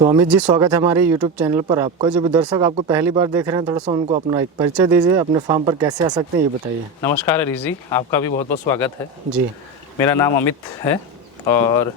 तो अमित जी, स्वागत है हमारे YouTube चैनल पर आपका। जो भी दर्शक आपको पहली बार देख रहे हैं, थोड़ा सा उनको अपना एक परिचय दीजिए, अपने फार्म पर कैसे आ सकते हैं ये बताइए। नमस्कार हरीश जी, आपका भी बहुत बहुत स्वागत है। जी। मेरा नाम अमित है और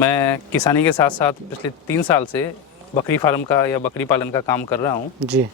मैं किसानी के साथ साथ पिछले 3 साल से बकरी फार्म का या बकरी पालन का काम कर रहा हूँ। जी।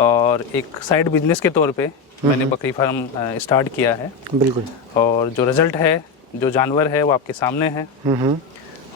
और एक साइड बिजनेस के तौर पे मैंने बकरी फार्म स्टार्ट किया है। बिल्कुल। और जो रिज़ल्ट है, जो जानवर है, वो आपके सामने है।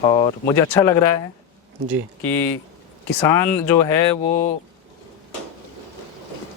और मुझे अच्छा लग रहा है जी कि किसान जो है वो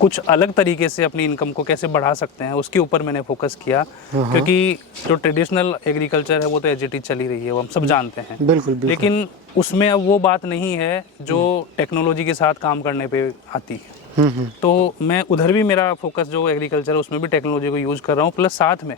कुछ अलग तरीके से अपनी इनकम को कैसे बढ़ा सकते हैं, उसके ऊपर मैंने फोकस किया। क्योंकि जो ट्रेडिशनल एग्रीकल्चर है वो तो एज इट इज चली रही है, वो हम सब जानते हैं। बिल्कुल बिल्कुल। लेकिन उसमें अब वो बात नहीं है जो टेक्नोलॉजी के साथ काम करने पे आती है। तो मैं उधर भी मेरा फोकस जो एग्रीकल्चर है उसमें भी टेक्नोलॉजी को यूज़ कर रहा हूँ। प्लस साथ में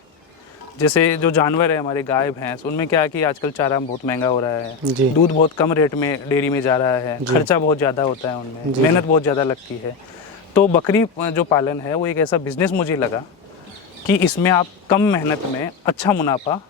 जैसे जो जानवर है हमारे गाय भैंस, उनमें क्या है कि आजकल चारा बहुत महंगा हो रहा है, दूध बहुत कम रेट में डेयरी में जा रहा है, खर्चा बहुत ज़्यादा होता है उनमें, मेहनत बहुत ज़्यादा लगती है। तो बकरी जो पालन है वो एक ऐसा बिजनेस मुझे लगा कि इसमें आप कम मेहनत में अच्छा मुनाफा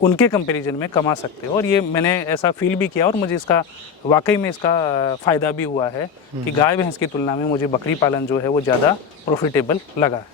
उनके कंपैरिजन में कमा सकते हो। और ये मैंने ऐसा फील भी किया और मुझे इसका वाकई में इसका फ़ायदा भी हुआ है कि गाय भैंस की तुलना में मुझे बकरी पालन जो है वो ज़्यादा प्रॉफिटेबल लगा।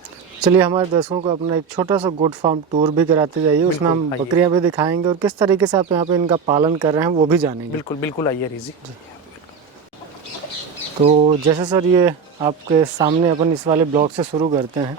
चलिए, हमारे दर्शकों को अपना एक छोटा सा गोट फार्म टूर भी कराते जाइए, उसमें हम बकरियां भी दिखाएंगे और किस तरीके से आप यहाँ पे इनका पालन कर रहे हैं वो भी जानेंगे। बिल्कुल बिल्कुल, आइए रीजी। तो जैसे सर, ये आपके सामने अपन इस वाले ब्लॉक से शुरू करते हैं,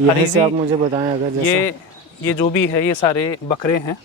यहीं से आप मुझे बताएं अगर जैसे ये जो भी है ये सारे बकरे हैं।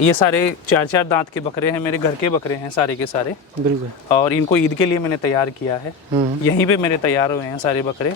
ये सारे 4-4 दांत के बकरे हैं, मेरे घर के बकरे हैं सारे के सारे। बिल्कुल। और इनको ईद के लिए मैंने तैयार किया है, यहीं पे मेरे तैयार हुए हैं सारे बकरे।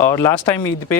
और लास्ट टाइम ईद पे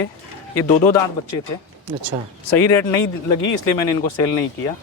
ये 2-2 दांत बच्चे थे। अच्छा। सही रेट नहीं लगी इसलिए मैंने इनको सेल नहीं किया।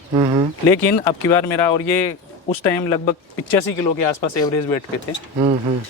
लेकिन अब की बार मेरा, और ये उस टाइम लगभग 85 किलो के आसपास एवरेज वेट पे थे।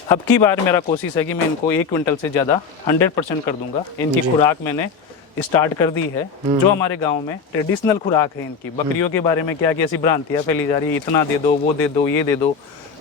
अब की बार मेरा कोशिश है कि मैं इनको 1 क्विंटल से ज़्यादा 100% कर दूंगा। इनकी खुराक मैंने स्टार्ट कर दी है, जो हमारे गांव में ट्रेडिशनल खुराक है इनकी। बकरियों के बारे में क्या कि ऐसी भ्रांतियाँ फैली जा रही है, इतना दे दो, वो दे दो, ये दे दो।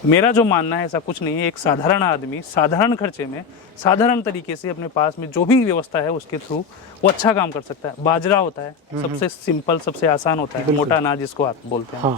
मेरा जो मानना है ऐसा कुछ नहीं है। एक साधारण आदमी साधारण खर्चे में साधारण तरीके से अपने पास में जो भी व्यवस्था है उसके थ्रू वो अच्छा काम कर सकता है। बाजरा होता है सबसे सिंपल, सबसे आसान होता है, मोटा अनाज जिसको आप बोलते हैं।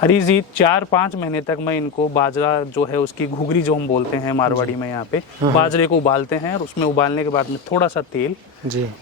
हरी जी, 4-5 महीने तक मैं इनको बाजरा जो है उसकी घुघरी जो हम बोलते हैं मारवाड़ी में, यहाँ पे बाजरे को उबालते हैं और उसमें उबालने के बाद में थोड़ा सा तेल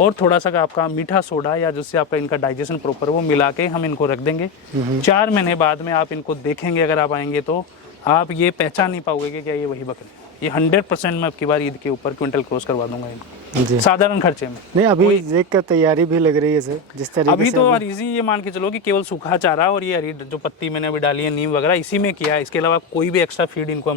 और थोड़ा सा आपका मीठा सोडा या जिससे आपका इनका डाइजेशन प्रॉपर वो मिला के हम इनको रख देंगे। 4 महीने बाद में आप इनको देखेंगे, अगर आप आएंगे तो आप ये पहचान नहीं पाओगे कि क्या ये वही बकरे। ये 100% मैं अब की बार ईद के ऊपर क्विंटल क्रॉस करवा दूंगा इनको साधारण खर्चे में। नहीं, अभी देख कर तैयारी भी लग रही है सर, जिस तरीके अभी से तो हरीजी ये मान के चलो कि केवल सूखा चारा और ये हरी जो पत्ती मैंने अभी डाली है, नीम वगैरह, इसी में किया है। इसके अलावा कोई भी एक्स्ट्रा फीड इनको हम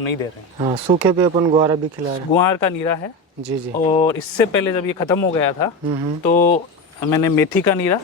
नहीं दे रहे हैं। हाँ, सूखे पे अपन ग्वारा भी खिला रहे हैं। गुआर का नीरा है जी। और इससे पहले जब ये खत्म हो गया था तो मैंने मेथी का नीरा,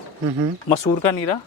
मसूर का नीरा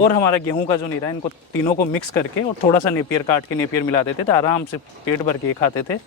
और हमारा गेहूं का जो नीरा है, इनको तीनों को मिक्स करके और थोड़ा सा नेपियर काट के नेपियर मिला देते थे, आराम से पेट भर के खाते थे।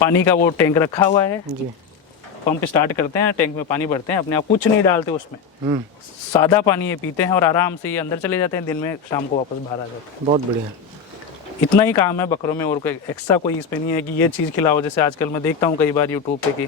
पानी का वो टैंक रखा हुआ है जी। पंप स्टार्ट करते हैं, टैंक में पानी भरते हैं, अपने आप कुछ नहीं डालते उसमें, सादा पानी ये पीते हैं और आराम से ये अंदर चले जाते हैं। दिन में शाम को वापस बाहर आ जाते हैं। बहुत बढ़िया। इतना ही काम है बकरों में, और कोई एक्स्ट्रा कोई इस पे नहीं है कि ये चीज़ खिलाओ। जैसे आजकल मैं देखता हूँ कई बार यूट्यूब पे कि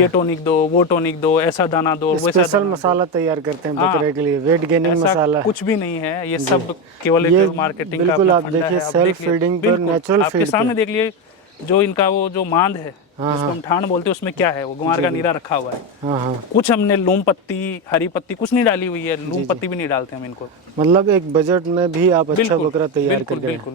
ये टॉनिक दो, वो टॉनिक दो, ऐसा दाना दो, वैसा स्पेशल मसाला तैयार करते हैं बकरे के लिए, वेट गेनिंग मसाला। कुछ भी नहीं है, ये सब केवल एक मार्केटिंग का। बिल्कुल, आप देखिए सेल्फ फीडिंग पर नेचुरल फीड आपके सामने देख लिए। जो इनका वो जो मांद है जिसको हम ठाण बोलते हैं, उसमें क्या है, वो गुआर का नीरा रखा हुआ है। कुछ हमने लूम पत्ती, हरी पत्ती कुछ नहीं डाली हुई है, लूम पत्ती भी नहीं डालते हम इनको। मतलब एक बजट में भी आप अच्छा बकरा तैयार कर रहे हैं। बिल्कुल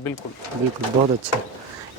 बिल्कुल बिल्कुल, बहुत अच्छा।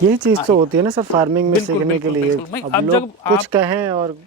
यही चीज़ तो होती है ना सर फार्मिंग में सीखने के लिए। अब लोग कुछ कहें और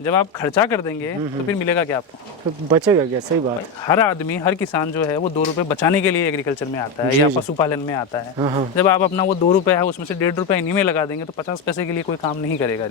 जब आप खर्चा कर देंगे तो फिर मिलेगा क्या आपको, फिर बचेगा क्या? सही बात। हर आदमी, हर किसान जो है वो 2 रुपए बचाने के लिए एग्रीकल्चर में आता है या पशुपालन में आता है। जब आप अपना वो 2 रुपए है उसमें से 1.5 रुपए इन्हीं में लगा देंगे तो 50 पैसे के लिए कोई काम नहीं करेगा।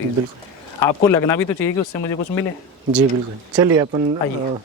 आपको लगना भी तो चाहिए कि उससे मुझे कुछ मिले। जी बिल्कुल। चलिए अपन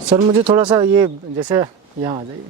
सर, मुझे थोड़ा सा ये, जैसे यहाँ आ जाइए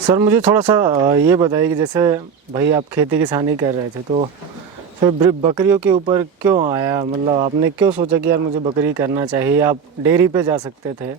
सर, मुझे थोड़ा सा ये बताइए कि जैसे भाई आप खेती किसानी कर रहे थे तो फिर बकरियों के ऊपर क्यों आया? मतलब आपने क्यों सोचा कि यार मुझे बकरी करना चाहिए? आप डेयरी पे जा सकते थे,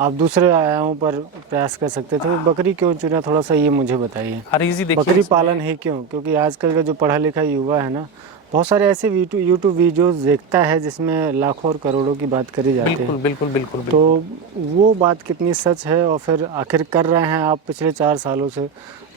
आप दूसरे आयामों पर प्रयास कर सकते थे, बकरी क्यों चुना? थोड़ा सा ये मुझे बताइए। बकरी पालन ही क्यों? क्योंकि आजकल का जो पढ़ा लिखा युवा है ना, बहुत सारे ऐसे यूट्यूब वीडियोस देखता है जिसमें लाखों और करोड़ों की बात करी जाती बिल्कुल है। बिल्कुल बिल्कुल तो वो बात कितनी सच है, और फिर आखिर कर रहे हैं आप पिछले 4 सालों से,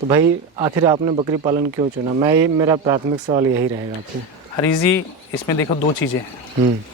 तो भाई आखिर आपने बकरी पालन क्यों चुना? मेरा प्राथमिक सवाल यही रहेगा आपसे। हरीश जी, इसमें देखो दो चीज़ें हैं।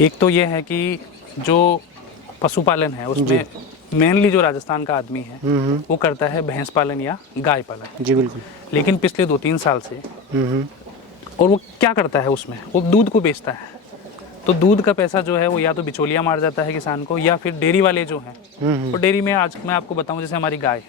एक तो ये है कि जो पशुपालन है उसमें मेनली जो राजस्थान का आदमी है वो करता है भैंस पालन या गाय पालन। जी बिल्कुल। लेकिन पिछले 2-3 साल से और वो क्या करता है उसमें, वो दूध को बेचता है। तो दूध का पैसा जो है वो या तो बिचौलिया मार जाता है किसान को, या फिर डेयरी वाले जो हैं तो डेयरी में आज मैं आपको बताऊं, जैसे हमारी गाय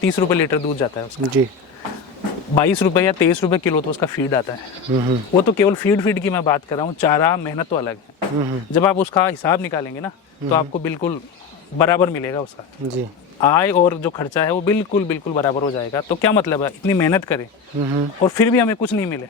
30 रुपये लीटर दूध जाता है उसका जी। 22 रुपये या 23 रुपये किलो तो उसका फीड आता है। वो तो केवल फीड की मैं बात कर रहा हूँ, चारा मेहनत तो अलग है। जब आप उसका हिसाब निकालेंगे ना तो आपको बिल्कुल बराबर मिलेगा उसका जी। आय और जो खर्चा है वो बिल्कुल बिल्कुल बराबर हो जाएगा। तो क्या मतलब है, इतनी मेहनत करें और फिर भी हमें कुछ नहीं मिले।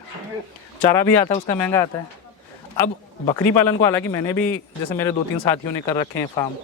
चारा भी आता है उसका महंगा आता है। अब बकरी पालन को हालांकि मैंने भी, जैसे मेरे 2-3 साथियों ने कर रखे हैं फार्म,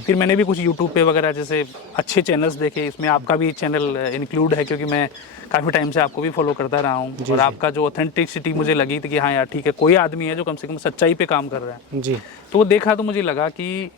फिर मैंने भी कुछ यूट्यूब पे वगैरह जैसे अच्छे चैनल्स देखे। इसमें आपका भी चैनल इंक्लूड है क्योंकि मैं काफ़ी टाइम से आपको भी फॉलो करता रहा हूँ। और आपका जो ऑथेंटिसिटी मुझे लगी थी कि हाँ यार ठीक है, कोई आदमी है जो कम से कम सच्चाई पे काम कर रहा है जी। तो वो देखा तो मुझे लगा कि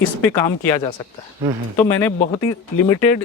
इस पे काम किया जा सकता है। तो मैंने बहुत ही लिमिटेड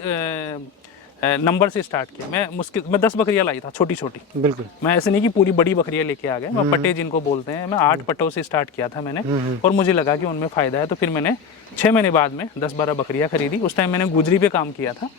नंबर से स्टार्ट किया। मैं 10 बकरियां लाई था, छोटी छोटी। बिल्कुल। मैं ऐसे नहीं कि पूरी बड़ी बकरियां लेके आ गए, मैं पट्टे जिनको बोलते हैं, मैं 8 पट्टों से स्टार्ट किया था मैंने। और मुझे लगा कि उनमें फ़ायदा है, तो फिर मैंने 6 महीने बाद में 10-12 बकरियां खरीदी। उस टाइम मैंने गुजरी पे काम किया था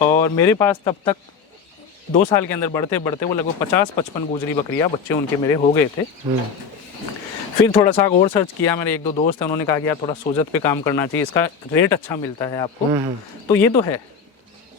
और मेरे पास तब तक 2 साल के अंदर बढ़ते बढ़ते वो लगभग 50-55 गुजरी बकरियां बच्चे उनके मेरे हो गए थे। फिर थोड़ा सा और सर्च किया, मेरे 1-2 दोस्त हैं, उन्होंने कहा कि यार थोड़ा सोजत पे काम करना चाहिए, इसका रेट अच्छा मिलता है आपको। तो ये तो है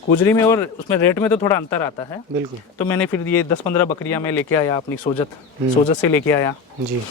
गुजरी में, और उसमें रेट में तो थोड़ा अंतर आता है। बिल्कुल। तो मैंने फिर ये 10-15 बकरियां मैं लेके आया अपनी सोजत से लेके आया जी।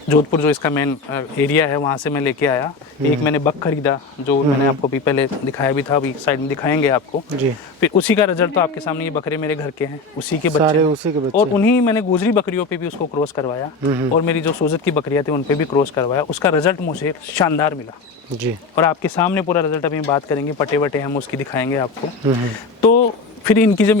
जोधपुर जो इसका मेन एरिया है वहाँ से मैं लेके आया। एक मैंने बक खरीदा जो मैंने आपको भी पहले दिखाया भी था, अभी साइड में दिखाएंगे आपको जी। फिर उसी का रिजल्ट तो आपके सामने, ये बकरे मेरे घर के हैं, उसी के बच्चे सारे हैं। उसी के बच्चे। और उन्हीं मैंने गुजरी बकरियों पे भी उसको क्रॉस करवाया और मेरी जो सोजत की बकरियाँ थी उन पे भी क्रॉस करवाया। उसका रिजल्ट मुझे शानदार मिला जी। और आपके सामने पूरा रिजल्ट अभी बात करेंगे, पटे वटे हम उसकी दिखाएंगे आपको। तो फिर इनकी जब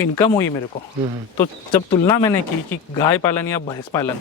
इनकम हुई मेरे को, तो जब तुलना मैंने की कि गाय पालन या भैंस पालन,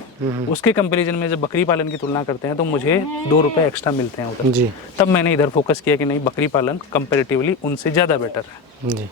उसके कंपैरिजन में जब बकरी पालन की तुलना करते हैं तो मुझे 2 रुपये एक्स्ट्रा मिलते हैं उधर जी। तब मैंने इधर फोकस किया कि नहीं, बकरी पालन कंपैरेटिवली उनसे ज़्यादा बेटर है। जी।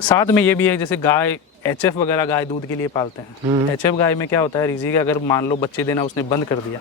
साथ में ये भी है, जैसे गाय HF वगैरह गाय दूध के लिए पालते हैं। HF गाय में क्या होता है रीजी का, अगर मान लो बच्चे देना उसने बंद कर दिया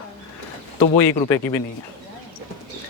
तो वो 1 रुपये की भी नहीं है।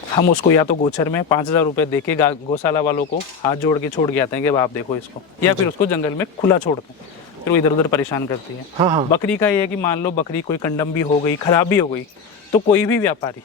हम उसको या तो गोचर में 5,000 रुपये दे के गौशाला वालों को हाथ जोड़ के छोड़ के आते हैं कि आप देखो इसको, या फिर उसको जंगल में खुला छोड़ते हैं, फिर वो इधर उधर परेशान करती है। हाँ। बकरी का ये है कि मान लो बकरी कोई कंडम भी हो गई, खराब भी हो गई, तो कोई भी व्यापारी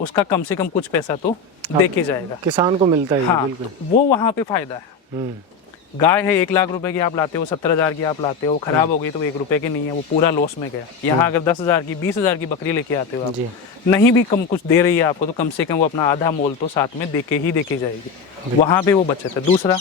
उसका कम से कम कुछ पैसा तो दे के जाएगा, किसान को मिलता ही है। हाँ, बिल्कुल। वो वहाँ पे फायदा है। गाय है 1 लाख रुपए की आप लाते हो, 70,000 की आप लाते हो, खराब हो गई तो 1 रुपए की नहीं है, वो पूरा लॉस में गया। यहाँ अगर 10,000 की 20,000 की बकरी लेके आते हो आप, नहीं भी कम कुछ दे रही है आपको, तो कम से कम वो अपना आधा मोल तो साथ में दे के जाएगी। वहाँ पे वो बचत है। दूसरा,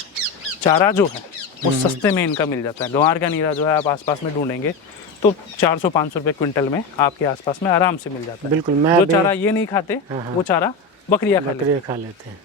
चारा जो है वो सस्ते में इनका मिल जाता है। गंवार का नीरा जो है आप आसपास में ढूंढेंगे तो 400-500 रुपये क्विंटल में आपके आसपास में आराम से मिल जाता है। बिल्कुल। जो चारा ये नहीं खाते वो चारा बकरियाँ खा लेते हैं।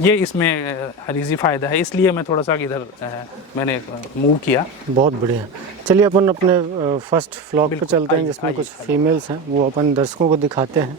ये इसमें हरीजी फ़ायदा है, इसलिए मैं थोड़ा सा इधर मैंने मूव किया। बहुत बढ़िया। चलिए अपन अपने फर्स्ट फ्लॉग पे चलते हैं जिसमें कुछ फीमेल्स हैं, वो अपन दर्शकों को दिखाते हैं।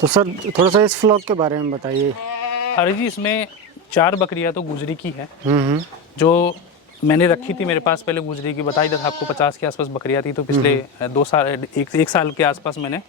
तो सर थोड़ा सा इस फ्लॉग के बारे में बताइए। हरीजी इसमें 4 बकरियां तो गुजरी की है जो मैंने रखी थी। मेरे पास पहले गुजरी की बताई था आपको 50 के आसपास बकरियां थी, तो पिछले 2 साल एक साल के आसपास मैंने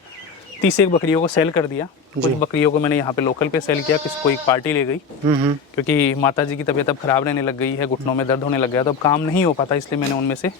31 बकरियों को सेल कर दिया। कुछ बकरियों को मैंने यहाँ पे लोकल पे सेल किया, किसी कोई पार्टी ले गई क्योंकि माता जी की तबीयत अब ख़राब रहने लग गई है, घुटनों में दर्द होने लग गया, तो अब काम नहीं हो पाता, इसलिए मैंने उनमें से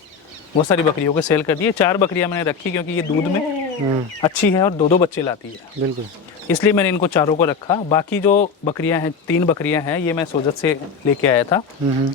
बहुत सारी बकरियों को सेल कर दिए। 4 बकरियाँ मैंने रखी क्योंकि ये दूध में अच्छी है और 2-2 बच्चे लाती है। बिल्कुल। इसलिए मैंने इनको चारों को रखा। बाकी जो बकरियां हैं, 3 बकरियां हैं, ये मैं सोजत से लेके आया था।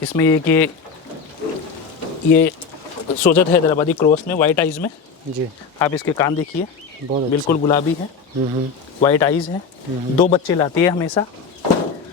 इसमें ये सोजत हैदराबादी क्रॉस में वाइट आइज़ में जी। आप इसके कान देखिए, बहुत बिल्कुल गुलाबी है, वाइट आइज़ है, 2 बच्चे लाती है हमेशा,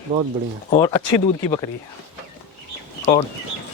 बहुत बढ़िया और अच्छी दूध की बकरी है। और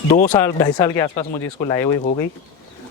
2 साल 2.5 साल के आसपास मुझे इसको लाए हुए हो गई।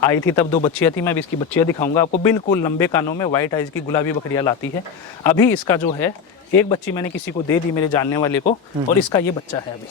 आई थी तब 2 बच्चियाँ थी, मैं अभी इसकी बच्चियाँ दिखाऊंगा आपको। बिल्कुल लंबे कानों में वाइट आइज़ की गुलाबी बकरियाँ लाती है। अभी इसका जो है एक बच्ची मैंने किसी को दे दी, मेरे जानने वाले को, और इसका ये बच्चा है अभी,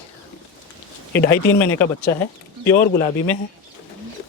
ये 2.5-3 महीने का बच्चा है, प्योर गुलाबी में है।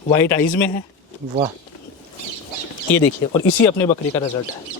वाइट आइज में है। वाह, ये देखिए, और इसी अपने बकरी का रिजल्ट है।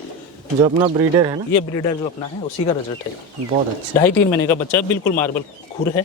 जो अपना ब्रीडर है ना, ये ब्रीडर जो अपना है उसी का रिजल्ट है। बहुत अच्छा। 2.5-3 महीने का बच्चा, बिल्कुल मार्बल खुर है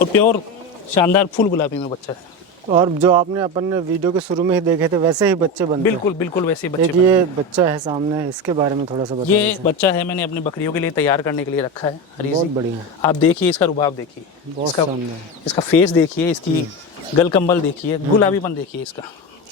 और प्योर शानदार फुल गुलाबी में बच्चा है। और जो आपने अपन ने वीडियो के शुरू में ही देखे थे वैसे ही बच्चे बनते हैं। बिल्कुल बिल्कुल वैसे ही बच्चे एक ये बच्चा है सामने, इसके बारे में थोड़ा सा बताइए। ये बच्चा है, मैंने अपने बकरियों के लिए तैयार करने के लिए रखा है। बहुत बढ़िया, आप देखिए इसका रुबाब देखिए, बहुत शानदार, इसका फेस देखिए, इसकी गल कंबल देखिए, गुलाबीपन देखिए इसका,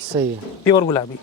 सही है, प्योर गुलाबी।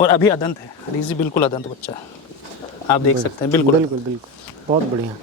और अभी अदंत है रीजी, बिल्कुल अदंत बच्चा है, आप देख सकते हैं। बिल्कुल बिल्कुल बिल्कुल, बहुत बढ़िया।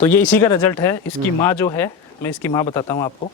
तो ये इसी का रिजल्ट है। इसकी माँ जो है, मैं इसकी माँ बताता हूँ आपको।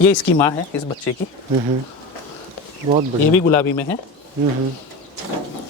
ये इसकी माँ है इस बच्चे की। बहुत बढ़िया। ये भी गुलाबी में है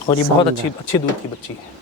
और ये बहुत अच्छी दूध की बच्ची है।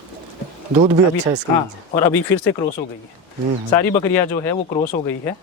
दूध भी अच्छा है इसका। हाँ, और अभी फिर से क्रॉस हो गई है। सारी बकरियां जो है वो क्रॉस हो गई है।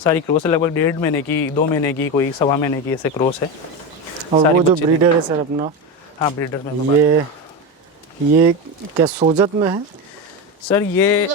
सारी क्रॉस है, लगभग 1.5 महीने की, 2 महीने की, कोई 1.25 महीने की, ऐसे क्रॉस है। और वो जो ब्रीडर है सर अपना, हाँ ब्रीडर में, ये क्या सोजत में है सर? ये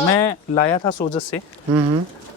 मैं लाया था सोजत से।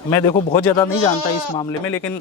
मैं देखो बहुत ज़्यादा नहीं जानता इस मामले में, लेकिन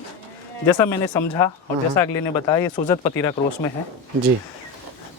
जैसा मैंने समझा और जैसा अगले ने बताया, ये सोजत पतीरा क्रॉस में है जी।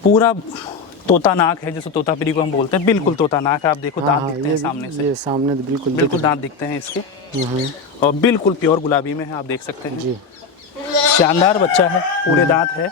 पूरा तोता नाक है, जैसे तोतापुरी को हम बोलते हैं, बिल्कुल तोता नाक है। आप देखो दांत दिखते हैं सामने से, ये सामने बिल्कुल दांत दिखते हैं इसके, और बिल्कुल प्योर गुलाबी में है, आप देख सकते हैं जी। शानदार बच्चा है, पूरे दांत है।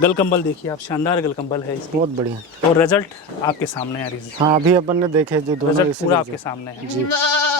गल कंबल देखिए आप, शानदार गल कंबल है इसकी, बहुत बढ़िया। और रिजल्ट आपके सामने है। हाँ, अभी अपन ने देखे जो दोनों रिजल्ट पूरा आपके सामने है जी।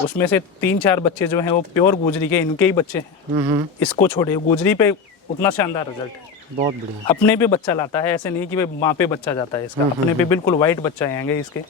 उसमें से 3-4 बच्चे जो हैं वो प्योर गुजरी के, इनके ही बच्चे हैं। इसको छोड़े, गुजरी पे उतना शानदार रिजल्ट है। बहुत बढ़िया। अपने पे बच्चा लाता है, ऐसे नहीं कि भाई माँ पे बच्चा जाता है इसका। अपने पे बिल्कुल वाइट बच्चा आएंगे इसके,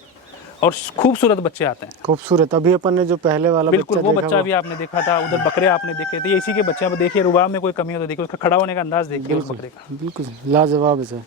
और खूबसूरत बच्चे आते हैं। खूबसूरत। अभी अपन ने जो पहले वाला बिल्कुल वो बच्चा भी आपने देखा था, उधर बकरे आपने देखे थे, ये इसी के बच्चे। अब देखिए रुबाब में कोई कमी हो तो देखिए, उसका खड़ा होने का अंदाज देखिए उस बकरे का, बिल्कुल लाजवाब है सर,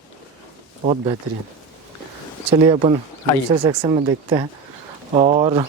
बहुत बेहतरीन। चलिए अपन दूसरे सेक्शन में देखते हैं। और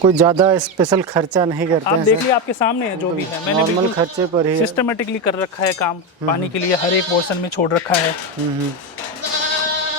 कोई ज़्यादा स्पेशल खर्चा नहीं करते हैं। आप देख लिए आपके सामने है जो भी है, मैंने नॉर्मल खर्चे पर ही सिस्टमेटिकली कर रखा है काम। पानी के लिए हर एक पोर्शन में छोड़ रखा है।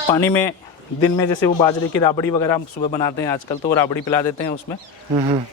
पानी में दिन में जैसे वो बाजरे की राबड़ी वगैरह हम सुबह बनाते हैं आजकल, तो वो राबड़ी पिला देते हैं उसमें,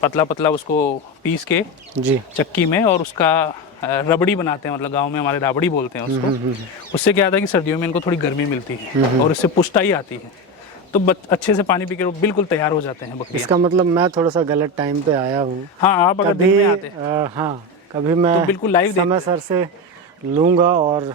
पतला पतला उसको पीस के जी चक्की में, और उसका रबड़ी बनाते हैं, मतलब गांव में हमारे राबड़ी बोलते हैं उसको। उससे क्या आता है कि सर्दियों में इनको थोड़ी गर्मी मिलती है और इससे पुष्टाई आती है, तो अच्छे से पानी पी के बिल्कुल तैयार हो जाते हैं बकरियां। इसका मतलब मैं थोड़ा सा गलत टाइम पे आया हूँ। हाँ, आप अगर दिन में आते हाँ, कभी मैं तो बिल्कुल लाइव समय सर से लूँगा, और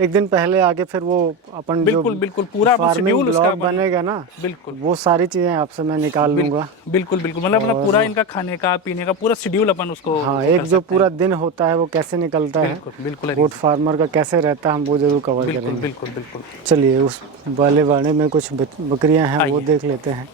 एक दिन पहले आके फिर वो अपन बिल्कुल पूरा शेड्यूल उसका बनेगा ना, बिल्कुल वो सारी चीजें आपसे मैं निकाल लूंगा। बिल्कुल मतलब अपना पूरा इनका खाने का पीने का पूरा शेड्यूल अपन उसको, हाँ, एक जो पूरा दिन होता है वो कैसे निकलता है, बिल्कुल गोट फार्मर का कैसे रहता है, हम वो जरूर कवर करेंगे। बिल्कुल। चलिए उस वाले बाड़े में कुछ बकरियां हैं वो देख लेते हैं।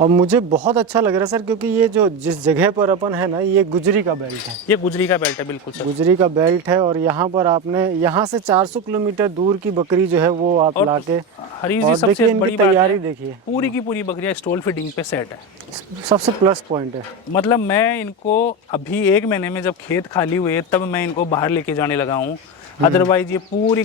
और मुझे बहुत अच्छा लग रहा है सर, क्योंकि ये जो जिस जगह पर अपन है ना, ये गुजरी का बेल्ट है। ये गुजरी का बेल्ट है, बिल्कुल सर, गुजरी का बेल्ट है। और यहाँ पर आपने यहाँ से 400 किलोमीटर दूर की बकरी जो है वो आप लाके, और देखिए इनकी तैयारी देखिए, पूरी की पूरी बकरियां स्टॉल फीडिंग पे सेट है। सबसे प्लस पॉइंट है। मतलब मैं इनको अभी 1 महीने में जब खेत खाली हुए तब मैं इनको बाहर लेके जाने लगा हूँ, अदरवाइज ये पूरी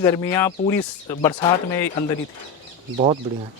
गर्मियाँ, पूरी बरसात में अंदर ही थी। बहुत बढ़िया,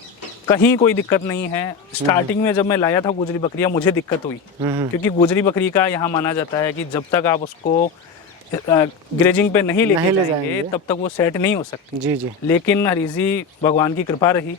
कहीं कोई दिक्कत नहीं है। स्टार्टिंग में जब मैं लाया था गुजरी बकरियां, मुझे दिक्कत हुई, क्योंकि गुजरी बकरी का यहाँ माना जाता है कि जब तक आप उसको ग्रेजिंग पे नहीं लेके जाएंगे तब तक वो सेट नहीं हो सकती। जी। लेकिन हरीजी भगवान की कृपा रही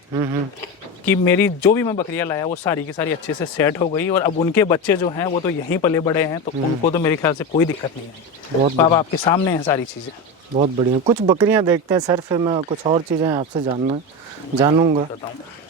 कि मेरी जो भी मैं बकरियां लाया वो सारी की सारी अच्छे से सेट हो गई, और अब उनके बच्चे जो हैं वो तो यहीं पले बड़े हैं, तो उनको तो मेरे ख्याल से कोई दिक्कत नहीं है। बहुत अब आपके सामने है सारी चीज़ें। बहुत बढ़िया। कुछ बकरियां देखते हैं सर, फिर मैं कुछ और चीज़ें आपसे जानूंगा।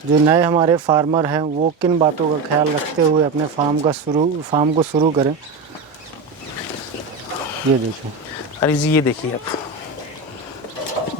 जो नए हमारे फार्मर हैं वो किन बातों का ख्याल रखते हुए अपने फार्म को शुरू करें। ये देखिए, अरे जी ये देखिए आप,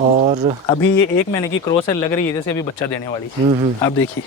और अभी ये 1 महीने की क्रॉस है, लग रही है जैसे अभी बच्चा देने वाली है। आप देखिए,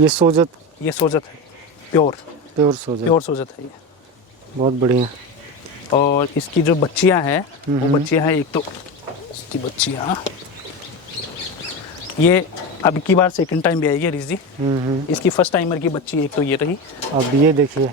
ये सोजत है, प्योर सोजत है ये। बहुत बढ़िया। और इसकी जो बच्चियां हैं वो बच्चियां हैं, एक तो इसकी बच्चियां, ये अब की बार सेकंड टाइम भी आएगी रिजी। इसकी फर्स्ट टाइमर की बच्ची एक तो ये रही। अब ये देखिए,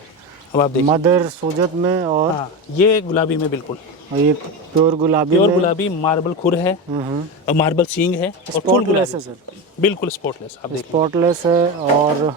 अब आप देखिए, मदर सोजत में, और हाँ, ये गुलाबी में बिल्कुल, और ये प्योर गुलाबी मार्बल खुर है, और मार्बल सींग है, और स्पॉटलेस है सर, बिल्कुल स्पॉटलेस। आप देखिए, स्पॉटलेस है, और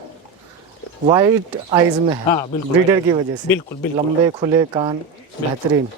वाइट आइज में है। हाँ, बिल्कुल ब्रीडर white की वजह से। बिल्कुल बिल्कुल। लंबे खुले कान, बेहतरीन।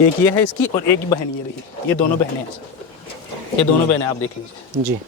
एक ये है इसकी और एक बहन ये रही, ये दोनों बहनें हैं सर, ये दोनों बहनें आप देख लीजिए, जी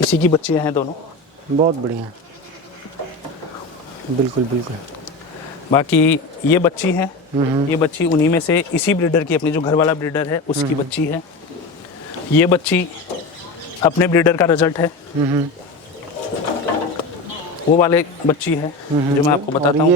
इसी की बच्चियाँ हैं दोनों। बहुत बढ़िया, बिल्कुल बिल्कुल। बाकी ये बच्ची है, ये बच्ची उन्हीं में से इसी ब्रीडर की, अपनी जो घर वाला ब्रीडर है उसकी बच्ची है। ये बच्ची अपने ब्रीडर का रिजल्ट है। वो वाले बच्ची है जो मैं आपको बताता हूँ।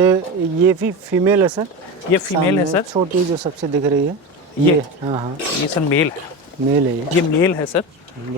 ये भी फीमेल है सर? ये फीमेल है सर, छोटी जो सबसे दिख रही है ये। हाँ हाँ, ये सर मेल है, मेल है ये मेल है सर,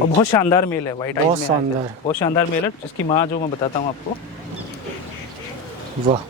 और बहुत शानदार मेल है, वाइट आइज बहुत में शानदार। बहुत शानदार मेल है, जिसकी माँ जो मैं बताता हूँ आपको। वाह,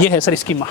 ये है सर इसकी माँ।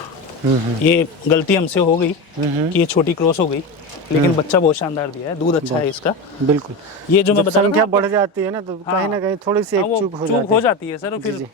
ये गलती हमसे हो गई कि ये छोटी क्रॉस हो गई, लेकिन बच्चा बहुत शानदार दिया है, दूध अच्छा है इसका। बिल्कुल। ये जो मैं बता रहा संख्या हूँ बढ़ जाती है ना, तो कहीं ना कहीं थोड़ी सी एक चूक हो जाती है सर, और फिर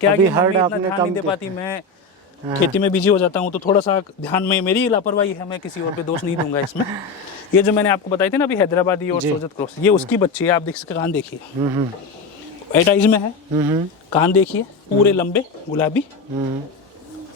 क्या अभी कि मम्मी हर्ड इतना आपने ध्यान कम नहीं दे किया। पाती, मैं खेती में बिजी हो जाता हूँ, तो थोड़ा सा ध्यान में मेरी लापरवाही है, मैं किसी और पे दोष नहीं दूंगा इसमें। ये जो मैंने आपको बताई थी ना अभी हैदराबादी और सोजत क्रॉस, ये उसकी बच्ची है। आप देख सकते, कान देखिए वाइट आइज में है, कान देखिए पूरे लंबे गुलाबी।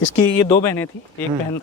इसकी ये दो बहनें थी, एक बहन,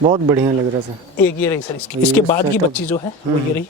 बहुत बढ़िया लग रहा सर। एक ये रही सर इसकी। इसके बाद की बच्ची जो है वो ये रही,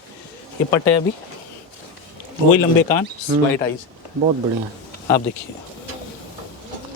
ये पट है अभी, वही लंबे कान, वाइट आइज, बहुत बढ़िया, आप देखिए,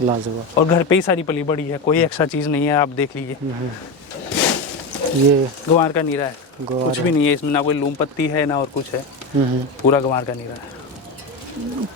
लाजवाब। और घर पे ही सारी पली बड़ी है, कोई एक्स्ट्रा चीज़ नहीं है, आप देख लीजिए। ये गंवार का नीरा है, कुछ भी नहीं है इसमें, ना कोई लूम पत्ती है ना और कुछ है, पूरा गंवार का नीरा है।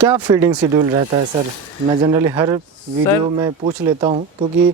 क्या फीडिंग शेड्यूल रहता है सर? मैं जनरली हर वीडियो में पूछ लेता हूँ, क्योंकि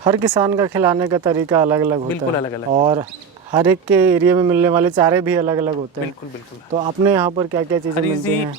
हर किसान का खिलाने का तरीका अलग अलग होता बिल्कुल है, अलग अलग, और हर एक के एरिया में मिलने वाले चारे भी अलग अलग होते हैं। बिल्कुल बिल्कुल। तो अपने यहाँ पर क्या क्या चीज़ें मिलती हैं?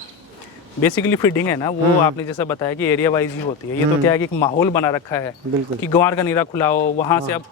बेसिकली फीडिंग है ना, वो आपने जैसा बताया कि एरिया वाइज ही होती है। ये तो क्या है कि एक माहौल बना रखा है बिल्कुल। कि गंवार का नीरा खुलाओ वहाँ से। अब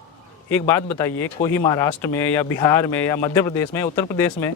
एक बात बताइए, कोई महाराष्ट्र में या बिहार में या मध्य प्रदेश में, उत्तर प्रदेश में,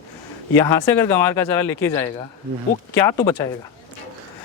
यहाँ से अगर गंवार का चारा लेके जाएगा, वो क्या तो बचाएगा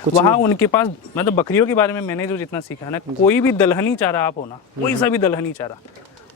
वहाँ उनके पास। मतलब बकरियों के बारे में मैंने जो जितना सीखा है ना, कोई भी दलहनी चारा आप हो ना, कोई सा भी दलहनी चारा,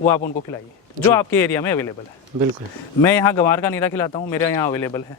वो आप उनको खिलाइए जो आपके एरिया में अवेलेबल है। बिल्कुल। मैं यहाँ गंवार का नीरा खिलाता हूँ, मेरे यहाँ अवेलेबल है।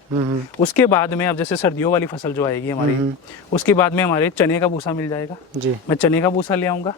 उसके बाद में अब जैसे सर्दियों वाली फसल जो आएगी हमारी, उसके बाद में हमारे चने का भूसा मिल जाएगा जी। मैं चने का भूसा ले आऊँगा।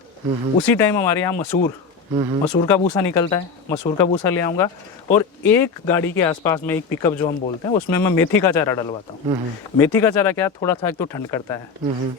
उसी टाइम हमारे यहाँ मसूर का भूसा निकलता है, मसूर का भूसा ले आऊँगा। और एक गाड़ी के आसपास में एक पिकअप जो हम बोलते हैं, उसमें मैं मेथी का चारा डलवाता हूँ। मेथी का चारा क्या, थोड़ा सा एक तो ठंड करता है,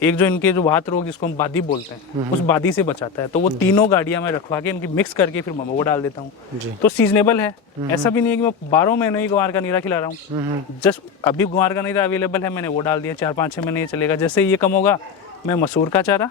एक जो इनके जो वात रोग जिसको हम बादी बोलते हैं, उस बादी से बचाता है। तो वो तीनों गाड़ियाँ मैं रखवा के इनकी मिक्स करके फिर मैं वो डाल देता हूँ। तो सीजनेबल है, ऐसा भी नहीं है कि मैं 12 महीनों ही गंवार का नीरा खिला रहा हूँ। जस्ट अभी गंवार का नीरा अवेलेबल है, मैंने वो डाल दिया, 4-5-6 महीने ये चलेगा। जैसे ये कम होगा, मैं मसूर का चारा,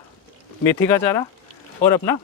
मेथी का चारा और अपना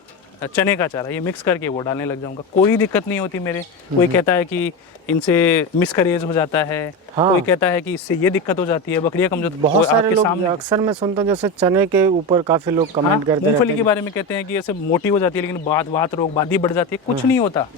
चने का चारा, ये मिक्स करके वो डालने लग जाऊंगा। कोई दिक्कत नहीं होती मेरे। कोई कहता है कि इनसे मिसकरेज हो जाता है, कोई कहता है कि इससे ये दिक्कत हो जाती है, बकरियां कमजोर। बहुत सारे लोग, अक्सर मैं सुनता हूँ, जैसे चने के ऊपर काफी लोग कमेंट करते हैं, मूंगफली के बारे में कहते हैं कि ऐसे मोटी हो जाती है, लेकिन वात रोग बादी बढ़ जाती है। कुछ नहीं होता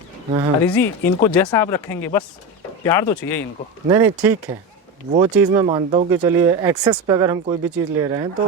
अरे जी, इनको जैसा आप रखेंगे, बस प्यार तो चाहिए इनको। नहीं ठीक है, वो चीज़ मैं मानता हूँ कि चलिए एक्सेस पे अगर हम कोई भी चीज़ ले रहे हैं तो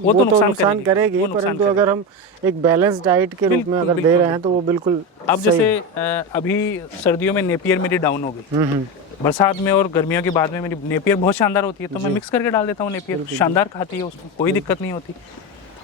वो तो नुकसान करेगी, परंतु अगर हम एक बैलेंस डाइट के रूप में अगर दे रहे हैं तो वो बिल्कुल। अब जैसे अभी सर्दियों में नेपियर मेरी डाउन हो गई, बरसात में और गर्मियों के बाद में मेरी नेपियर बहुत शानदार होती है, तो मैं मिक्स करके डाल देता हूँ। नेपियर शानदार खाती है, उसमें कोई दिक्कत नहीं होती।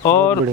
और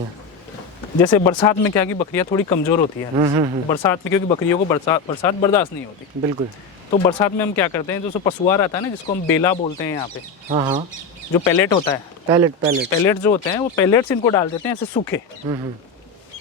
जैसे बरसात में क्या कि बकरियाँ थोड़ी कमज़ोर होती है बरसात में, क्योंकि बकरियों को बरसात बर्दाश्त नहीं होती। बिल्कुल। तो बरसात में हम क्या करते हैं, जो पशुआर आता है ना, जिसको हम बेला बोलते हैं यहाँ पे, हाँ, जो पैलेट होता है, पैलेट जो होते हैं, वो पैलेट्स इनको डाल देते हैं ऐसे सूखे,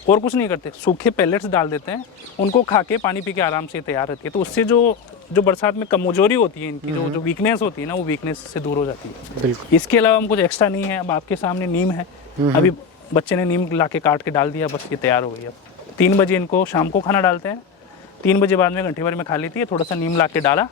और कुछ नहीं करते, सूखे पैलेट्स डाल देते हैं। उनको खा के पानी पी के आराम से तैयार रहती है। तो उससे जो बरसात में कमजोरी होती है इनकी, जो वीकनेस होती है ना, वो वीकनेस से दूर हो जाती है। बिल्कुल। इसके अलावा हम कुछ एक्स्ट्रा नहीं है। अब आपके सामने नीम है, अभी बच्चे ने नीम ला के काट के डाल दिया, बस ये तैयार हो गई। अब 3 बजे इनको शाम को खाना डालते हैं, 3 बजे बाद में घंटे भर में खा लेती है। थोड़ा सा नीम ला के डाला,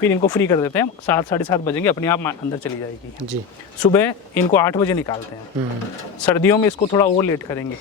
फिर इनको फ्री कर देते हैं। 7-7:30 बजेंगे, अपने आप अंदर चली जाएगी जी। सुबह इनको 8 बजे निकालते हैं। सर्दियों में इसको थोड़ा और लेट करेंगे,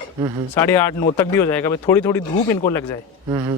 8:30-9 तक भी हो जाएगा, थोड़ी थोड़ी धूप इनको लग जाए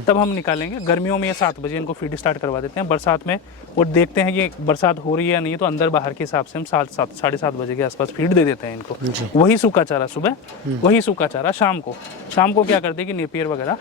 तब हम निकालेंगे। गर्मियों में ये 7 बजे इनको फीड स्टार्ट करवा देते हैं। बरसात में और देखते हैं कि बरसात हो रही है या नहीं, तो अंदर बाहर के हिसाब से हम 7-7 बजे के आसपास फीड दे देते हैं इनको। वही सूखा चारा सुबह, वही सूखा चारा शाम को क्या करते हैं कि नेपियर वगैरह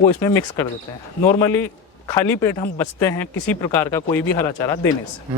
वो इसमें मिक्स कर देते हैं। नॉर्मली खाली पेट हम बचते हैं किसी प्रकार का कोई भी हरा चारा देने से,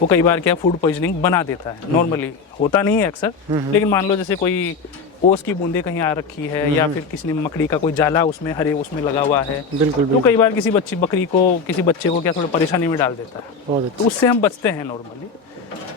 वो कई बार क्या फूड पॉइजनिंग बना देता है। नॉर्मली होता नहीं है अक्सर, लेकिन मान लो जैसे कोई ओस की बूंदे कहीं आ रखी है या फिर किसी ने मकड़ी का कोई जाला उसमें हरे उसमें लगा हुआ है, बिल्कुल तो कई बार किसी बकरी को किसी बच्चे को क्या थोड़ा परेशानी में डाल देता है, बहुत अच्छा। तो उससे हम बचते हैं नॉर्मली।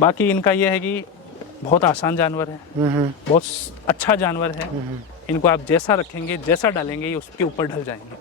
बाकी इनका यह है कि बहुत आसान जानवर है, बहुत अच्छा जानवर है, इनको आप जैसा रखेंगे जैसा डालेंगे ये उसके ऊपर ढल जाएंगे।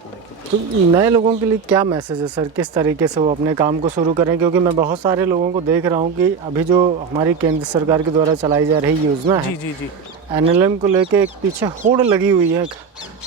तो नए लोगों के लिए क्या मैसेज है सर, किस तरीके से वो अपने काम को शुरू करें? क्योंकि मैं बहुत सारे लोगों को देख रहा हूँ कि अभी जो हमारी केंद्र सरकार के द्वारा चलाई जा रही योजना है जी NLM को लेके एक पीछे होड़ लगी हुई है,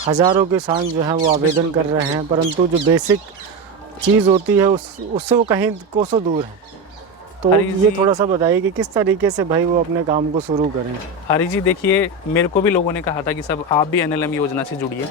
हज़ारों किसान जो हैं वो आवेदन कर रहे हैं, परंतु जो बेसिक चीज़ होती है उससे वो कहीं कोसों दूर है। तो ये थोड़ा सा बताइए कि किस तरीके से भाई वो अपने काम को शुरू करें। हरी जी देखिए, मेरे को भी लोगों ने कहा था कि सब आप भी NLM योजना से जुड़िए,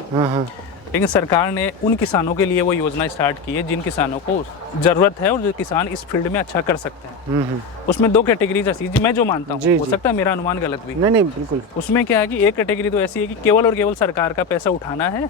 लेकिन सरकार ने उन किसानों के लिए वो योजना स्टार्ट की है जिन किसानों को ज़रूरत है और जो किसान इस फील्ड में अच्छा कर सकते हैं। उसमें 2 कैटेगरीज ऐसी मैं जो मानता हूँ, हो सकता है मेरा अनुमान गलत भी। नहीं बिल्कुल। उसमें क्या है कि एक कैटेगरी तो ऐसी है कि केवल और केवल सरकार का पैसा उठाना है,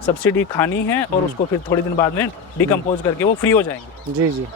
सब्सिडी खानी है और उसको फिर थोड़े दिन बाद में डिकम्पोज करके वो फ्री हो जाएंगे। जी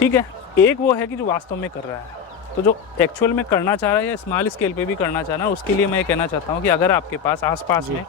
ठीक है। एक वो है कि जो वास्तव में कर रहा है, तो जो एक्चुअल में करना चाह रहा है या स्मॉल स्केल पे भी करना चाह रहा है, उसके लिए मैं कहना चाहता हूँ कि अगर आपके पास आसपास में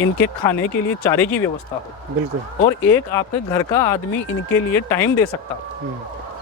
इनके खाने के लिए चारे की व्यवस्था हो, बिल्कुल, और एक आपके घर का आदमी इनके लिए टाइम दे सकता हो,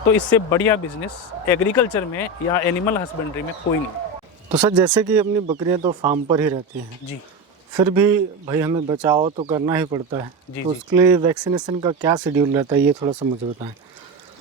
तो इससे बढ़िया बिजनेस एग्रीकल्चर में या एनिमल हस्बेंड्री में कोई नहीं। तो सर जैसे कि अपनी बकरियां तो फार्म पर ही रहती हैं जी, फिर भी भाई हमें बचाव तो करना ही पड़ता है, जी, तो उसके लिए वैक्सीनेशन का क्या शेड्यूल रहता है, ये थोड़ा सा मुझे बताएं।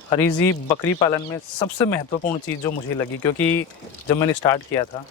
हरी जी, बकरी पालन में सबसे महत्वपूर्ण चीज़ जो मुझे लगी, क्योंकि जब मैंने स्टार्ट किया था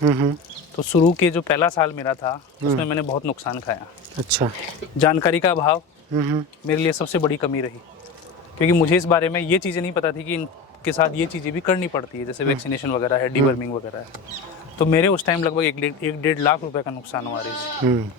तो शुरू के जो पहला साल मेरा था उसमें मैंने बहुत नुकसान खाया। अच्छा। जानकारी का अभाव मेरे लिए सबसे बड़ी कमी रही, क्योंकि मुझे इस बारे में ये चीज़ें नहीं पता थी कि इनके साथ ये चीज़ें भी करनी पड़ती है, जैसे वैक्सीनेशन वगैरह है, डीवर्मिंग वगैरह है। तो मेरे उस टाइम लगभग 1-1.5 लाख रुपए का नुकसान हुआ रही।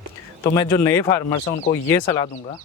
तो मैं जो नए फार्मर्स हैं उनको ये सलाह दूंगा,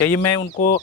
या ये मैं उनको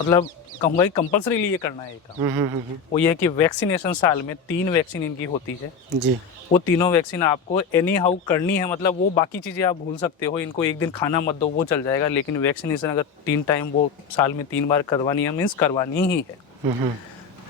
मतलब कहूँगा कि कंपल्सरीली ये करना है काम, वो ये है कि वैक्सीनेशन साल में 3 वैक्सीन इनकी होती है जी। वो तीनों वैक्सीन आपको एनी हाउ करनी है। मतलब वो बाकी चीज़ें आप भूल सकते हो, इनको एक दिन खाना मत दो वो चल जाएगा, लेकिन वैक्सीनेशन अगर 3 टाइम वो साल में 3 बार करवानी है, मीन्स करवानी ही है।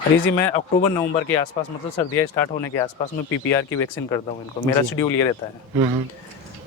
हरी जी, मैं अक्टूबर-नवंबर के आसपास, मतलब सर्दियाँ स्टार्ट होने के आसपास में PPR की वैक्सीन करता हूँ इनको, मेरा शेड्यूल ये रहता है।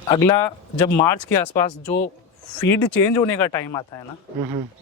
अगला जब मार्च के आसपास जो फीड चेंज होने का टाइम आता है ना,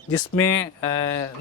जिसमें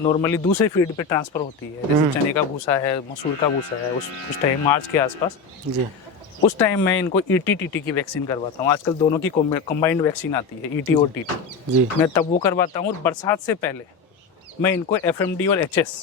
नॉर्मली दूसरे फीड पे ट्रांसफ़र होती है, जैसे चने का भूसा है, मसूर का भूसा है, उस टाइम मार्च के आसपास जी, उस टाइम मैं इनको ET TT की वैक्सीन करवाता हूँ। आजकल दोनों की कंबाइंड वैक्सीन आती है, ET और TT जी। मैं तब वो करवाता हूँ। और बरसात से पहले मैं इनको FMD और HS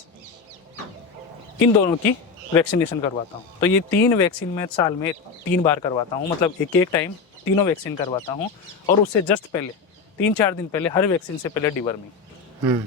इन दोनों की वैक्सीनेशन करवाता हूँ। तो ये 3 वैक्सीन मैं साल में 3 बार करवाता हूँ, मतलब एक टाइम तीनों वैक्सीन करवाता हूँ। और उससे जस्ट पहले 3-4 दिन पहले हर वैक्सीन से पहले डीवर्मिंग,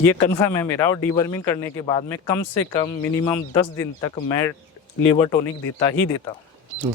ये कन्फर्म है मेरा। और डीवर्मिंग करने के बाद में कम से कम मिनिमम 10 दिन तक मैं लिवर टॉनिक देता हूँ।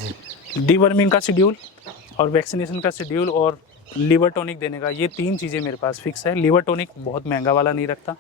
डीवर्मिंग का शेड्यूल और वैक्सीनेशन का शेड्यूल और लिवर टॉनिक देने का, ये 3 चीज़ें मेरे पास फिक्स है। लिवर टॉनिक बहुत महंगा वाला नहीं रखता,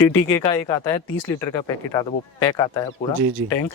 TTK का एक आता है 30 लीटर का पैकेट आता है, वो पैक आता है पूरा टैंक,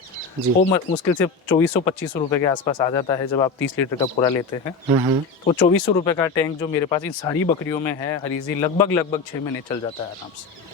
वो मुश्किल से 2400-2500 रुपये के आसपास आ जाता है जब आप 30 लीटर का पूरा लेते हैं। तो 2400 रुपये का टैंक जो मेरे पास इन सारी बकरियों में है हरी जी, लगभग 6 महीने चल जाता है आराम से।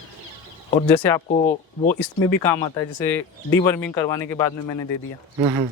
और जैसे आपको वो इसमें भी काम आता है, जैसे डीवर्मिंग करवाने के बाद में मैंने दे दिया,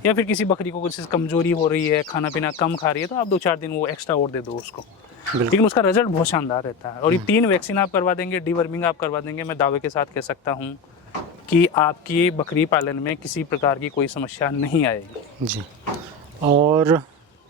या फिर किसी बकरी को कुछ कमजोरी हो रही है, खाना पीना कम खा रही है, तो आप 2-4 दिन वो एक्स्ट्रा और दे दो उसको, लेकिन उसका रिजल्ट बहुत शानदार रहता है। और ये 3 वैक्सीन आप करवा देंगे, डीवर्मिंग आप करवा देंगे, मैं दावे के साथ कह सकता हूँ कि आपकी बकरी पालन में किसी प्रकार की कोई समस्या नहीं आएगी जी। और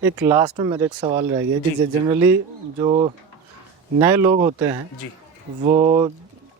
एक लास्ट में मेरा एक सवाल रह गया कि जनरली जो नए लोग होते हैं जी, वो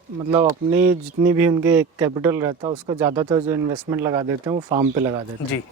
मतलब अपनी जितनी भी उनके कैपिटल रहता है उसका ज़्यादातर जो इन्वेस्टमेंट लगा देते हैं वो फार्म पे लगा देते हैं जी।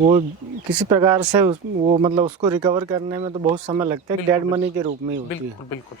वो किसी प्रकार से वो मतलब उसको रिकवर करने में तो बहुत समय लगता है, डेड मनी के रूप में ही होती है। बिल्कुल।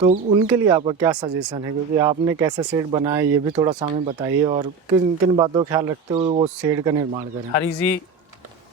तो उनके लिए आपका क्या सजेशन है, क्योंकि आपने कैसे शेड बनाया ये भी थोड़ा सा हमें बताइए, और किन किन बातों का ख्याल रखते हुए वो शेड का निर्माण करें। हरी जी,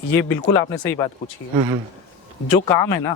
ये बिल्कुल आपने सही बात पूछी है। जो काम है ना,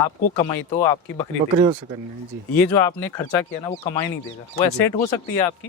आपको कमाई तो आपकी बकरियों से करनी है जी। ये जो आपने खर्चा किया ना, वो कमाई नहीं देगा। वो एसेट हो सकती है आपकी,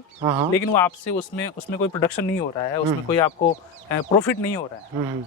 लेकिन वो आपसे उसमें कोई प्रोडक्शन नहीं हो रहा है, उसमें कोई आपको प्रॉफिट नहीं हो रहा है।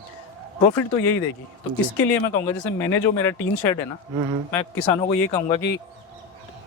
प्रॉफिट तो यही देगी। तो इसके लिए मैं कहूँगा, जैसे मैंने जो मेरा टीन शेड है ना, मैं किसानों को ये कहूँगा कि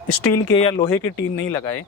स्टील के या लोहे के टीन नहीं लगाए,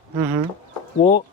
वो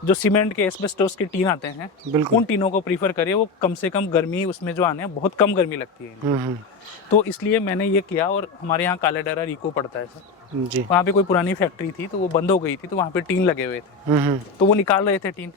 जो सीमेंट के एस्बेस्टोस के टीन आते हैं उन टीनों को प्रीफर करिए। वो कम से कम गर्मी उसमें जो आने बहुत कम गर्मी लगती है इनको। तो इसलिए मैंने ये किया। और हमारे यहाँ कालाडेरा रिको पड़ता है सर जी, वहाँ पे कोई पुरानी फैक्ट्री थी तो वो बंद हो गई थी, तो वहाँ पे टीन लगे हुए थे, तो वो निकाल रहे थे टीन,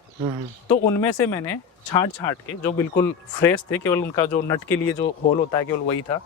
तो उनमें से मैंने छांट के जो बिल्कुल फ्रेश थे, केवल उनका जो नट के लिए जो होल होता है केवल वही था,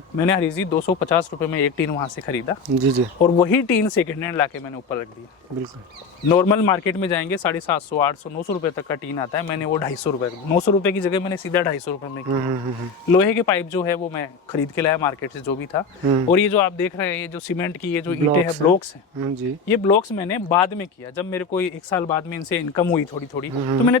मैंने हरीश जी 250 रुपये में एक टीन वहाँ से खरीदा जी जी, और वही टीन सेकेंड हैंड लाके मैंने ऊपर रख दिया। बिल्कुल नॉर्मल मार्केट में जाएंगे 750, 800, 900 रुपये तक का टीन आता है, मैंने वो 250 रुपये, 900 रुपये की जगह मैंने सीधा 250 रुपये में किया। लोहे के पाइप जो है वो मैं खरीद के लाया मार्केट से जो भी था। और ये जो आप देख रहे हैं ये जो सीमेंट की ये जो ईंटें हैं, ब्लॉक्स हैं जी, ये ब्लॉक्स मैंने बाद में किया, जब मेरे को 1 साल बाद में इनसे इनकम हुई थोड़ी थोड़ी, तो मैंने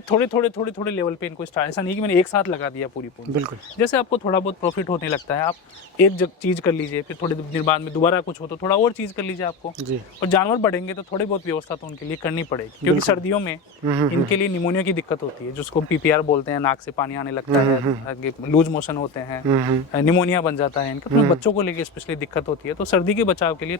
थोड़े लेवल पे इनको स्टार्ट, ऐसा नहीं कि मैंने एक साथ लगा दिया पूरी। बिल्कुल जैसे आपको थोड़ा बहुत प्रॉफिट होने लगता है, आप एक चीज कर लीजिए, फिर थोड़े दिन बाद में दोबारा कुछ हो तो थोड़ा और चीज कर लीजिए आपको जी। और जानवर बढ़ेंगे तो थोड़ी बहुत व्यवस्था तो उनके लिए करनी पड़ेगी, क्योंकि सर्दियों में इनके लिए निमोनिया की दिक्कत होती है, जिसको PPR बोलते हैं, नाक से पानी आने लगता है, लूज मोशन होते हैं, निमोनिया बन जाता है इनके, अपने बच्चों को लेकर स्पेशली दिक्कत होती है। तो सर्दी के बचाव के लिए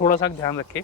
थोड़ा सा ध्यान रखें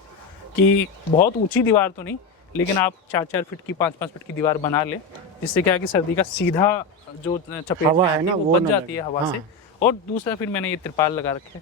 कि बहुत ऊंची दीवार तो नहीं, लेकिन आप 4-4 फीट की 5-5 फीट की दीवार बना ले, जिससे क्या है कि सर्दी का सीधा जो चपेट हवा है ना वो बच जाती है हवा से। और दूसरा फिर मैंने ये त्रिपाल लगा रखे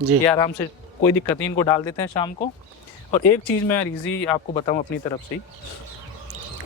जी, ये आराम से कोई दिक्कत नहीं, इनको डाल देते हैं शाम को। और एक चीज़ मैं रीजी आपको बताऊं अपनी तरफ से,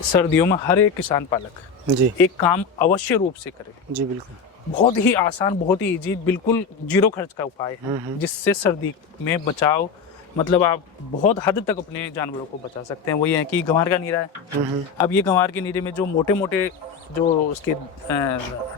सर्दियों में हर एक किसान पालक जी एक काम अवश्य रूप से करे जी। बिल्कुल बहुत ही आसान, बहुत ही ईजी, बिल्कुल 0 खर्च का उपाय है, जिससे सर्दी में बचाव, मतलब आप बहुत हद तक अपने जानवरों को बचा सकते हैं। वही है कि गंवार का नीरा है, अब ये गंवार के नीरे में जो मोटे मोटे जो उसके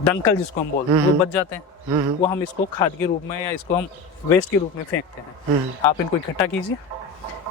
डंकल जिसको हम बोलते हैं वो बच जाते हैं, वो हम इसको खाद के रूप में या इसको हम वेस्ट के रूप में फेंकते हैं। आप इनको इकट्ठा कीजिए,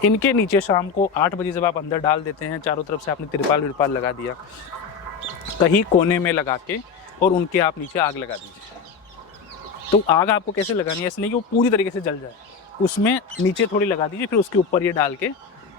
इनके नीचे शाम को 8 बजे जब आप अंदर डाल देते हैं, चारों तरफ से आपने तिरपाल लगा दिया, कहीं कोने में लगा के, और उनके आप नीचे आग लगा दीजिए। तो आग आपको कैसे लगानी है, ऐसे नहीं कि वो पूरी तरीके से जल जाए, उसमें नीचे थोड़ी लगा दीजिए, फिर उसके ऊपर ये डाल के,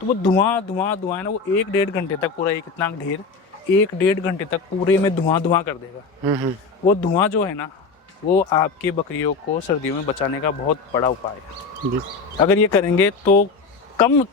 तो वो धुआं है ना, वो 1-1.5 घंटे तक पूरा एक इतना ढेर 1-1.5 घंटे तक पूरे में धुआं कर देगा। वो धुआं जो है ना, वो आपके बकरियों को सर्दियों में बचाने का बहुत बड़ा उपाय है। अगर ये करेंगे तो कम,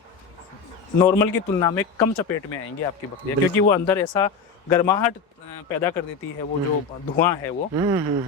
नॉर्मल की तुलना में कम चपेट में आएंगी आपकी बकरियां, क्योंकि वो अंदर ऐसा गर्माहट पैदा कर देती है, वो जो धुआं है वो,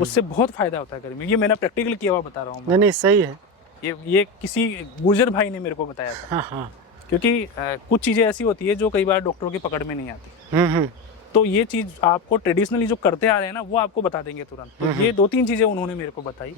उससे बहुत फायदा होता है गर्मी। ये मैंने प्रैक्टिकल किया हुआ बता रहा हूँ। नहीं सही है, ये किसी गुर्जर भाई ने मेरे को बताया था। हाँ। क्योंकि कुछ चीज़ें ऐसी होती है जो कई बार डॉक्टरों की पकड़ में नहीं आती, तो ये चीज़ आपको ट्रेडिशनली जो करते आ रहे हैं ना, वो आपको बता देंगे तुरंत। तो ये 2-3 चीज़ें उन्होंने मेरे को बताई।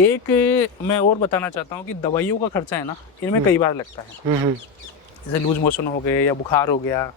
एक मैं और बताना चाहता हूँ कि दवाइयों का खर्चा है ना, इनमें कई बार लगता है, जैसे लूज मोशन हो गए या बुखार हो गया,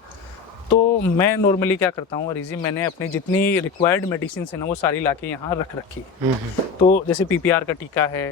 तो मैं नॉर्मली क्या करता हूँ अरीजी, मैंने अपनी जितनी रिक्वायर्ड मेडिसिन है ना वो सारी लाके यहाँ रख रखी। तो जैसे PPR का टीका है,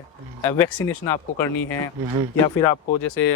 वैक्सीनेशन आपको करनी है, या फिर आपको जैसे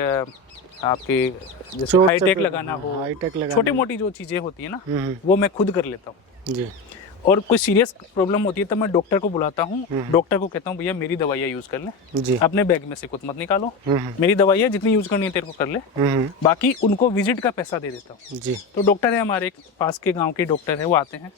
आपके जैसे हाईटेक लगाना हो, छोटी मोटी जो चीज़ें होती है ना वो मैं खुद कर लेता हूँ जी। और कोई सीरियस प्रॉब्लम होती है तब मैं डॉक्टर को बुलाता हूँ, डॉक्टर को कहता हूँ भैया मेरी दवाइयाँ यूज़ कर ले, अपने बैग में से कुछ मत निकालो, मेरी दवाइयाँ जितनी यूज़ करनी है तेरे को कर ले, बाकी उनको विजिट का पैसा दे देता हूँ जी। तो डॉक्टर है हमारे पास के गाँव के डॉक्टर है, वो आते हैं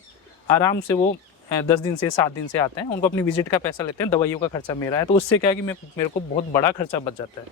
आराम से, वो 10 दिन से 7 दिन से आते हैं, उनको अपनी विजिट का पैसा लेते हैं, दवाइयों का खर्चा मेरा है। तो उससे क्या है कि मेरे को बहुत बड़ा खर्चा बच जाता है।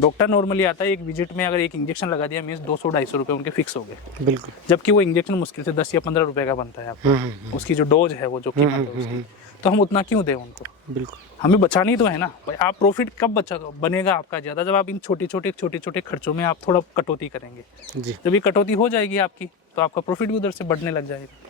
डॉक्टर नॉर्मली आता है एक विजिट में, अगर एक इंजेक्शन लगा दिया मीन्स 200-250 रुपये उनके फिक्स हो गए। बिल्कुल, जबकि वो इंजेक्शन मुश्किल से 10 या 15 रुपये का बनता है आपको, उसकी जो डोज है, वो जो कीमत है उसकी, तो हम उतना क्यों दें उनको? बिल्कुल, हमें बचानी तो है ना भाई। आप प्रॉफिट कब बनेगा आपका ज़्यादा, जब आप इन छोटे छोटे खर्चों में आप थोड़ा कटौती करेंगे जी। जब ये कटौती हो जाएगी आपकी, तो आपका प्रॉफिट भी उधर से बढ़ने लग जाएगा।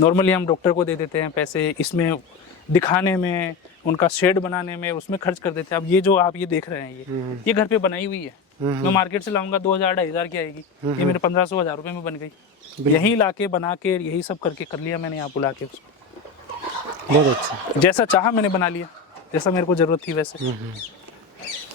नॉर्मली हम डॉक्टर को दे देते हैं पैसे, इसमें दिखाने में, उनका शेड बनाने में, उसमें खर्च कर देते हैं। अब ये जो आप ये देख रहे हैं, ये घर पे बनाई हुई है, मैं मार्केट से लाऊंगा 2000-2500 की आएगी, ये मेरे 1500-1000 रुपये में बन गई। यहीं लाके बना के यही सब करके कर लिया मैंने यहाँ बुला के उसको। बहुत अच्छा, जैसा चाहा मैंने बना लिया, जैसा मेरे को ज़रूरत थी वैसे।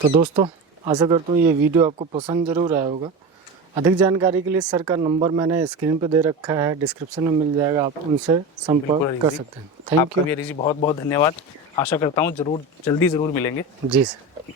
तो दोस्तों आशा करता हूँ ये वीडियो आपको पसंद ज़रूर आया होगा। अधिक जानकारी के लिए सर का नंबर मैंने स्क्रीन पे दे रखा है, डिस्क्रिप्शन में मिल जाएगा, आप उनसे संपर्क कर सकते हैं। थैंक यू, आपका भी हरीश जी बहुत बहुत धन्यवाद। आशा करता हूँ जल्दी ज़रूर मिलेंगे जी सर।